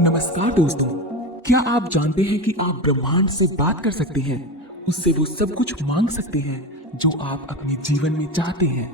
नमस्कार दोस्तों। क्या आप जानते हैं कि आप ब्रह्मांड से बात कर सकते हैं? उससे वो सब कुछ मांग सकते हैं जो आप अपने जीवन में चाहते हैं।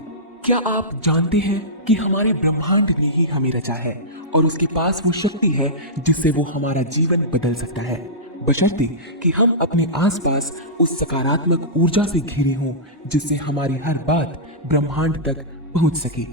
क्या आप जानते हैं कि हमारे ब्रह्मांड ने ही हमें रचा है और उसके पास वो शक्ति है जिससे वो हमारा जीवन बदल सकता है, बशर्ते कि हम अपने आसपास उस सकारात्मक ऊर्जा से घिरे हों जिससे हमारी हर बात ब्रह्मांड तक पहुंच सके।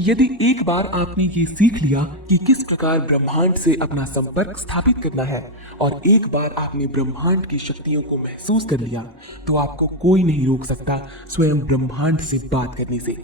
यदि एक बार आपने ये सीख लिया कि किस प्रकार ब्रह्मांड से अपना संपर्क स्थापित करना है और एक बार आपने ब्रह्मांड की शक्तियों को महसूस कर लिया, तो आपको कोई नहीं रोक सकता स्वयं ब्रह्मांड से बात करने से।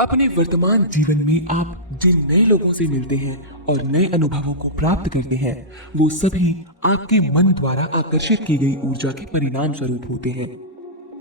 अपने वर्तमान जीवन में आप जिन नए लोगों से मिलते हैं और नए अनुभवों को प्राप्त करते हैं, वो सभी आपके मन द्वारा आकर्षित की गई ऊर्जा के परिणाम स्वरूप होते हैं।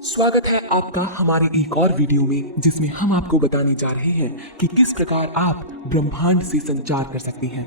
स्वागत है आपका हमारे एक और वीडियो में, जिसमें हम आपको बताने जा रहे हैं कि किस प्रकार आप ब्रह्मांड से संचार कर सकते हैं,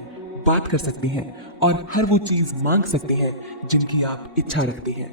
बात कर सकते हैं और हर वो चीज मांग सकते हैं जिनकी आप इच्छा रखते हैं।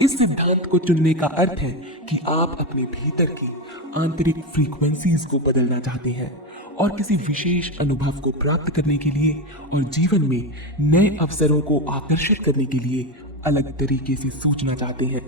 इस सिद्धांत को चुनने का अर्थ है कि आप अपने भीतर की आंतरिक फ्रीक्वेंसीज को बदलना चाहते हैं और किसी विशेष अनुभव को प्राप्त करने के लिए और जीवन में नए अवसरों को आकर्षित करने के लिए अलग तरीके से सोचना चाहते हैं।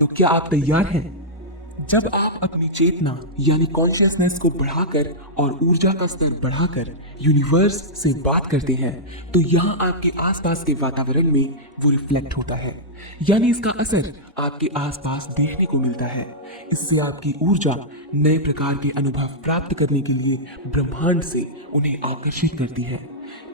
तो क्या आप तैयार हैं? जब आप अपनी चेतना यानी कॉन्शियसनेस को बढ़ाकर और ऊर्जा का स्तर बढ़ाकर यूनिवर्स से बात करते हैं, तो यहाँ आपके आसपास के वातावरण में वो रिफ्लेक्ट होता है, यानी इसका असर आपके आसपास देखने को मिलता है। इससे आपकी ऊर्जा नए प्रकार के अनुभव प्राप्त करने के लिए ब्रह्मांड से उन्हें आकर्षित करती है,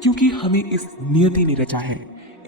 क्योंकि हमें इस नियति ने रचा है।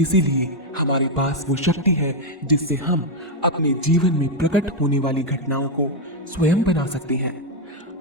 इसीलिए हमारे पास वो शक्ति है जिससे हम अपने जीवन में प्रकट होने वाली घटनाओं को स्वयं बना सकते हैं।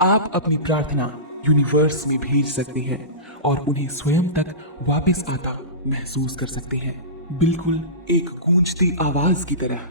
आप अपनी प्रार्थना यूनिवर्स में भेज सकते हैं और उन्हें स्वयं तक वापस आता महसूस कर सकते हैं, बिल्कुल एक गूंजती आवाज की तरह।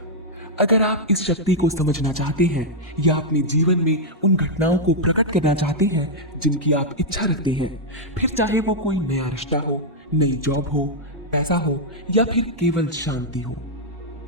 अगर आप इस शक्ति को समझना चाहते हैं या अपने जीवन में उन घटनाओं को प्रकट करना चाहते हैं जिनकी आप इच्छा रखते हैं, फिर चाहे वो कोई नया रिश्ता हो, नई जॉब हो, पैसा हो या फिर केवल शांति हो,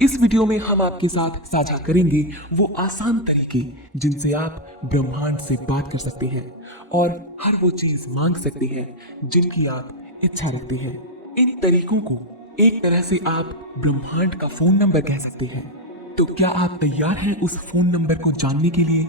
इस वीडियो में हम आपके साथ साझा करेंगे वो आसान तरीके जिनसे आप ब्रह्मांड से बात कर सकते हैं और हर वो चीज मांग सकते हैं जिनकी आप इच्छा रखते हैं। इन तरीकों को एक तरह से आप ब्रह्मांड का फोन नंबर कह सकते हैं। तो क्या आप तैयार हैं उस फोन नंबर को जानने के लिए?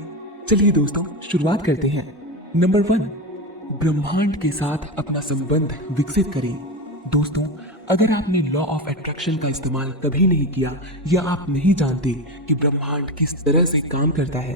चलिए दोस्तों, शुरुआत करते हैं। नंबर 1, ब्रह्मांड के साथ अपना संबंध विकसित करें। दोस्तों, अगर आपने लॉ ऑफ अट्रैक्शन का इस्तेमाल कभी नहीं किया या आप नहीं जानते कि ब्रह्मांड किस तरह से काम करता है,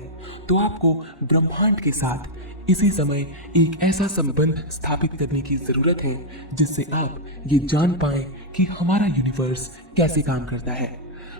तो आपको ब्रह्मांड के साथ इसी समय एक ऐसा संबंध स्थापित करने की जरूरत है जिससे आप ये जान पाएं कि हमारा यूनिवर्स कैसे काम करता है।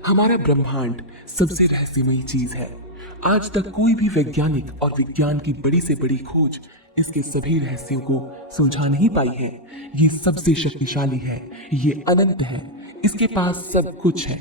हमारा ब्रह्मांड सबसे रहस्यमयी चीज है। आज तक कोई भी वैज्ञानिक और विज्ञान की बड़ी से बड़ी खोज इसके सभी रहस्यों को सुलझा नहीं पाई है। ये सबसे शक्तिशाली है, ये अनंत है, इसके पास सब कुछ है।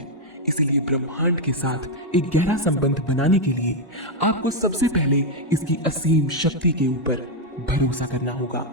इसलिए ब्रह्मांड के साथ एक गहरा संबंध बनाने के लिए आपको सबसे पहले इसकी असीम शक्ति के ऊपर भरोसा करना होगा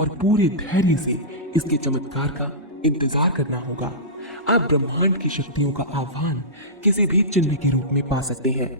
और पूरे धैर्य से इसके चमत्कार का इंतजार करना होगा। आप ब्रह्मांड की शक्तियों का आह्वान किसी भी चिन्ह के रूप में पा सकते हैं।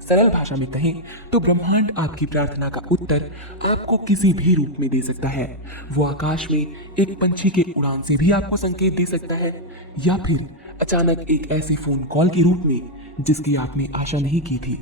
सरल भाषा में कहें तो ब्रह्मांड आपकी प्रार्थना का उत्तर आपको किसी भी रूप में दे सकता है। वो आकाश में एक पंछी के उड़ान से भी आपको संकेत दे सकता है, या फिर अचानक एक ऐसे फोन कॉल के रूप में जिसकी आपने आशा नहीं की थी।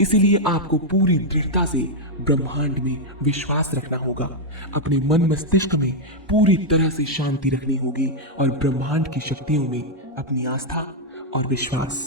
इसीलिए आपको पूरी दृढ़ता से ब्रह्मांड में विश्वास रखना होगा। अपने मन मस्तिष्क में पूरी तरह से शांति रखनी होगी और ब्रह्मांड की शक्तियों में अपनी आस्था और विश्वास।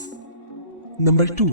नंबर 2,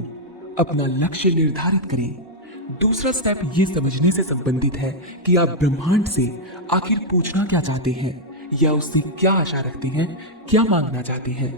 अपना लक्ष्य निर्धारित करें। दूसरा स्टेप ये समझने से संबंधित है कि आप ब्रह्मांड से आखिर पूछना क्या चाहते हैं या उससे क्या आशा रखते हैं, क्या मांगना चाहते हैं।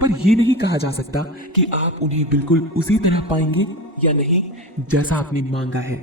पर यह नहीं कहा जा सकता कि आप उन्हें बिल्कुल उसी तरह पाएंगे या नहीं जैसा आपने मांगा है,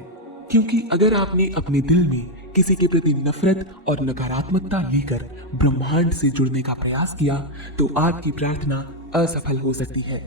क्योंकि अगर आपने अपने दिल में किसी के प्रति नफरत और नकारात्मकता लेकर ब्रह्मांड से जुड़ने का प्रयास किया, तो आपकी प्रार्थना असफल हो सकती है।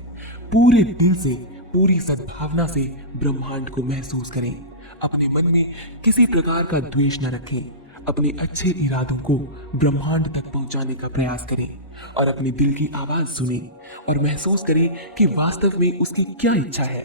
पूरे दिल से, पूरी सद्भावना से ब्रह्मांड को महसूस करें। अपने मन में किसी प्रकार का द्वेष न रखें। अपने अच्छे इरादों को ब्रह्मांड तक पहुंचाने का प्रयास करें और अपने दिल की आवाज सुनें और महसूस करें कि वास्तव में उसकी क्या इच्छा है।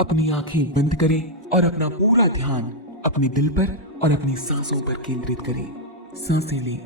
अपनी आंखें बंद करें और अपना पूरा ध्यान अपने दिल पर और अपनी सांसों पर केंद्रित करें। सांसें लें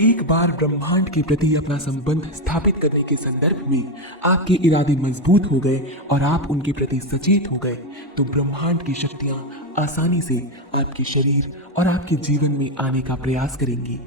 एक बार ब्रह्मांड के प्रति अपना संबंध स्थापित करने के संदर्भ में आपके इरादे मजबूत हो गए और आप उनके प्रति सचेत हो गए, तो ब्रह्मांड की शक्तियां आसानी से आपके शरीर और आपके जीवन में आने का प्रयास करेंगी।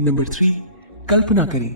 नंबर 3, कल्पना करें।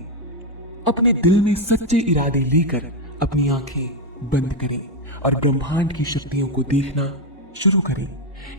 अपने दिल में सच्चे इरादे लेकर अपनी आंखें बंद करें और ब्रह्मांड की शक्तियों को देखना शुरू करें।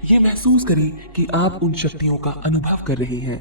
ये महसूस करें कि आप उन शक्तियों का अनुभव कर रहे हैं।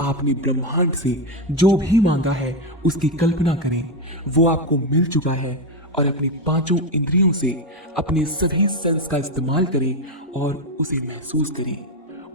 आपने ब्रह्मांड से जो भी मांगा है उसकी कल्पना करें, वो आपको मिल चुका है, और अपनी 5 इंद्रियों से अपने सभी सेंस का इस्तेमाल करें और उसे महसूस करें।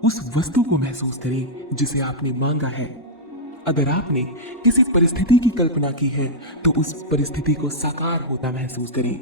उस वस्तु को महसूस करें जिसे आपने मांगा है। अगर आपने किसी परिस्थिति की कल्पना की है तो उस परिस्थिति को साकार होता महसूस करें।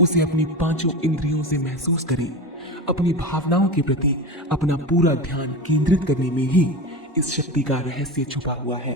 उसे अपनी 5 इंद्रियों से महसूस करें। अपनी भावनाओं के प्रति अपना पूरा ध्यान केंद्रित करने में ही इस शक्ति का रहस्य छुपा हुआ है।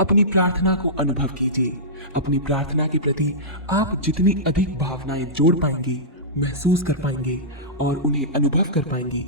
अपनी प्रार्थना को अनुभव कीजिए। अपनी प्रार्थना के प्रति आप जितनी अधिक भावनाएं जोड़ पाएंगे, महसूस कर पाएंगे और उन्हें अनुभव कर पाएंगे,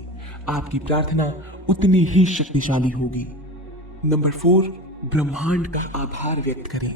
आपकी प्रार्थना उतनी ही शक्तिशाली होगी। नंबर 4, ब्रह्मांड का आभार व्यक्त करें।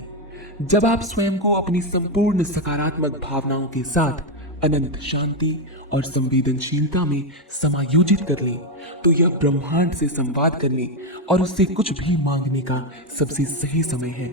जब आप स्वयं को अपनी संपूर्ण सकारात्मक भावनाओं के साथ अनंत शांति और संवेदनशीलता में समायोजित कर लें, तो यह ब्रह्मांड से संवाद करने और उससे कुछ भी मांगने का सबसे सही समय है।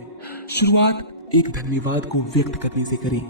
शुरुआत एक धन्यवाद को व्यक्त करने से करें,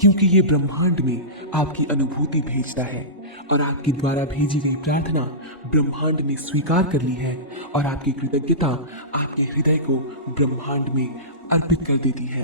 क्योंकि ये ब्रह्मांड में आपकी अनुभूति भेजता है और आपके द्वारा भेजी गई प्रार्थना ब्रह्मांड ने स्वीकार कर ली है और आपकी कृतज्ञता आपके हृदय को ब्रह्मांड में अर्पित कर देती है।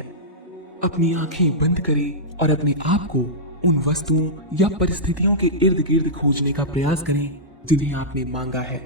अपनी आंखें बंद करें और अपने आप को उन वस्तुओं या परिस्थितियों के इर्द गिर्द खोजने का प्रयास करें जिन्हें आपने मांगा है।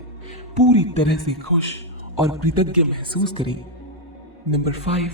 पूरी तरह से खुश और कृतज्ञ महसूस करें। नंबर 5,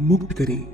मुक्त करें।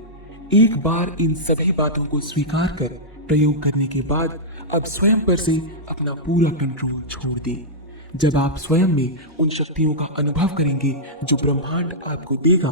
एक बार इन सभी बातों को स्वीकार कर प्रयोग करने के बाद अब स्वयं पर से अपना पूरा कंट्रोल छोड़ दें। जब आप स्वयं में उन शक्तियों का अनुभव करेंगे जो ब्रह्मांड आपको देगा,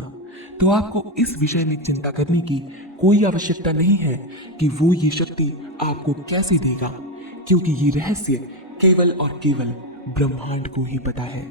तो आपको इस विषय में चिंता करने की कोई आवश्यकता नहीं है कि वो ये शक्ति आपको कैसे देगा, क्योंकि ये रहस्य केवल और केवल ब्रह्मांड को ही पता है।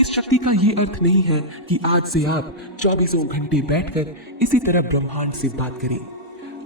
इस शक्ति का ये अर्थ नहीं है कि आज से आप 24 घंटे बैठकर इसी तरह ब्रह्मांड से बात करें।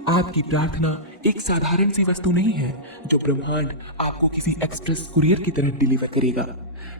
आपकी प्रार्थना एक साधारण सी वस्तु नहीं है जो ब्रह्मांड आपको किसी एक्सप्रेस कुरियर की तरह डिलीवर करेगा,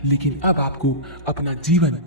लेकिन अब आपको अपना जीवन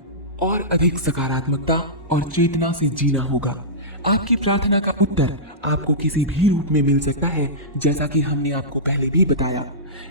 और अधिक सकारात्मकता और चेतना से जीना होगा। आपकी प्रार्थना का उत्तर आपको किसी भी रूप में मिल सकता है, जैसा कि हमने आपको पहले भी बताया।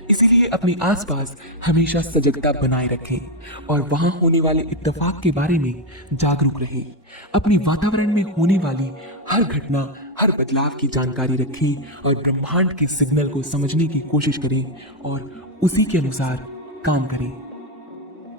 इसीलिए अपने आसपास हमेशा सजगता बनाए रखें और वहां होने वाले इत्तेफाक के बारे में जागरूक रहें। अपने वातावरण में होने वाली हर घटना, हर बदलाव की जानकारी रखें और ब्रह्मांड के सिग्नल को समझने की कोशिश करें और उसी के अनुसार काम करें।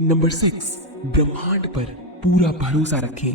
नंबर 6, ब्रह्मांड पर पूरा भरोसा रखें।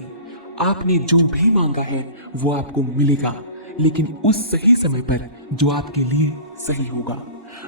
आपने जो भी मांगा है वो आपको मिलेगा, लेकिन उस सही समय पर जो आपके लिए सही होगा।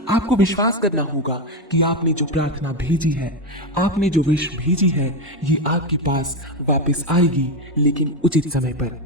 आपको विश्वास करना होगा कि आपने जो प्रार्थना भेजी है, आपने जो विश भेजी है, ये आपके पास वापस आएगी, लेकिन उचित समय पर।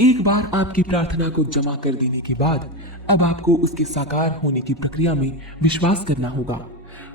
एक बार आपकी प्रार्थना को जमा कर देने के बाद अब आपको उसके साकार होने की प्रक्रिया में विश्वास करना होगा।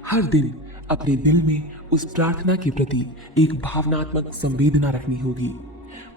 हर दिन अपने दिल में उस प्रार्थना के प्रति एक भावनात्मक संवेदना रखनी होगी।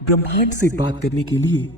ब्रह्मांड से बात करने के लिए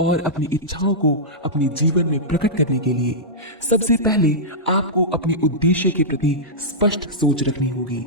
और अपनी इच्छाओं को अपने जीवन में प्रकट करने के लिए सबसे पहले आपको अपने उद्देश्य के प्रति स्पष्ट सोच रखनी होगी।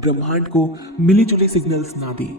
ब्रह्मांड को मिले जुले सिग्नल्स ना दें।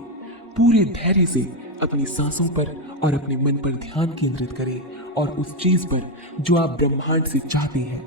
पूरे धैर्य से अपनी सांसों पर और अपने मन पर ध्यान केंद्रित करें और उस चीज पर जो आप ब्रह्मांड से चाहते हैं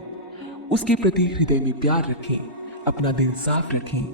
उसके प्रति हृदय में प्यार रखें। अपना दिल साफ रखें।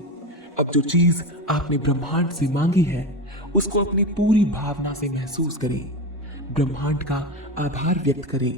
अब जो चीज आपने ब्रह्मांड से मांगी है उसको अपनी पूरी भावना से महसूस करें। ब्रह्मांड का आभार व्यक्त करें।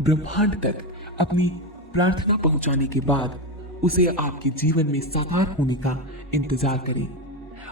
ब्रह्मांड तक अपनी प्रार्थना पहुंचाने के बाद उसे आपके जीवन में साकार होने का इंतजार करें।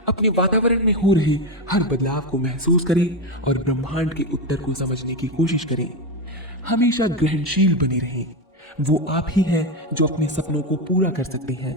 अपने वातावरण में हो रहे हर बदलाव को महसूस करें और ब्रह्मांड के उत्तर को समझने की कोशिश करें। हमेशा ग्रहणशील बने रहें। वो आप ही हैं जो अपने सपनों को पूरा कर सकते हैं।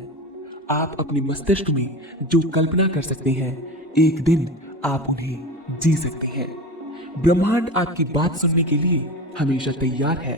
आप अपने मस्तिष्क में जो कल्पना कर सकते हैं, एक दिन आप उन्हें जी सकते हैं। ब्रह्मांड आपकी बात सुनने के लिए हमेशा तैयार है।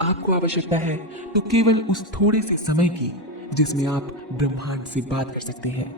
आपको आवश्यकता है तो केवल उस थोड़े से समय की जिसमें आप ब्रह्मांड से बात कर सकते हैं।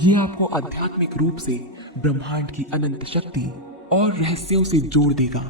ये आपको आध्यात्मिक रूप से ब्रह्मांड की अनंत शक्ति और रहस्यों से जोड़ देगा।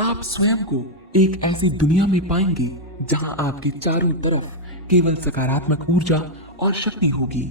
आप स्वयं को एक ऐसी दुनिया में पाएंगे जहां आपके चारों तरफ केवल सकारात्मक ऊर्जा और शक्ति होगी।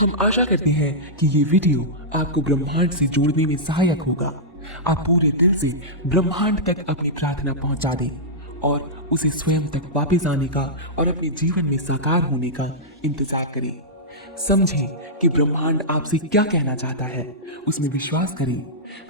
हम आशा करते हैं कि ये वीडियो आपको ब्रह्मांड से जोड़ने में सहायक होगा। आप पूरे दिल से ब्रह्मांड तक अपनी प्रार्थना पहुंचा दें और उसे स्वयं तक वापस आने का और अपने जीवन में साकार होने का इंतजार करें। समझें कि ब्रह्मांड आपसे क्या कहना चाहता है, उसमें विश्वास करें,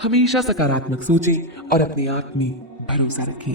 हमेशा सकारात्मक सोचें और अपने आप में भरोसा रखें।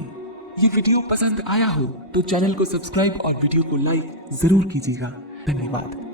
ये वीडियो पसंद आया हो तो चैनल को सब्सक्राइब और वीडियो को लाइक जरूर कीजिएगा। धन्यवाद।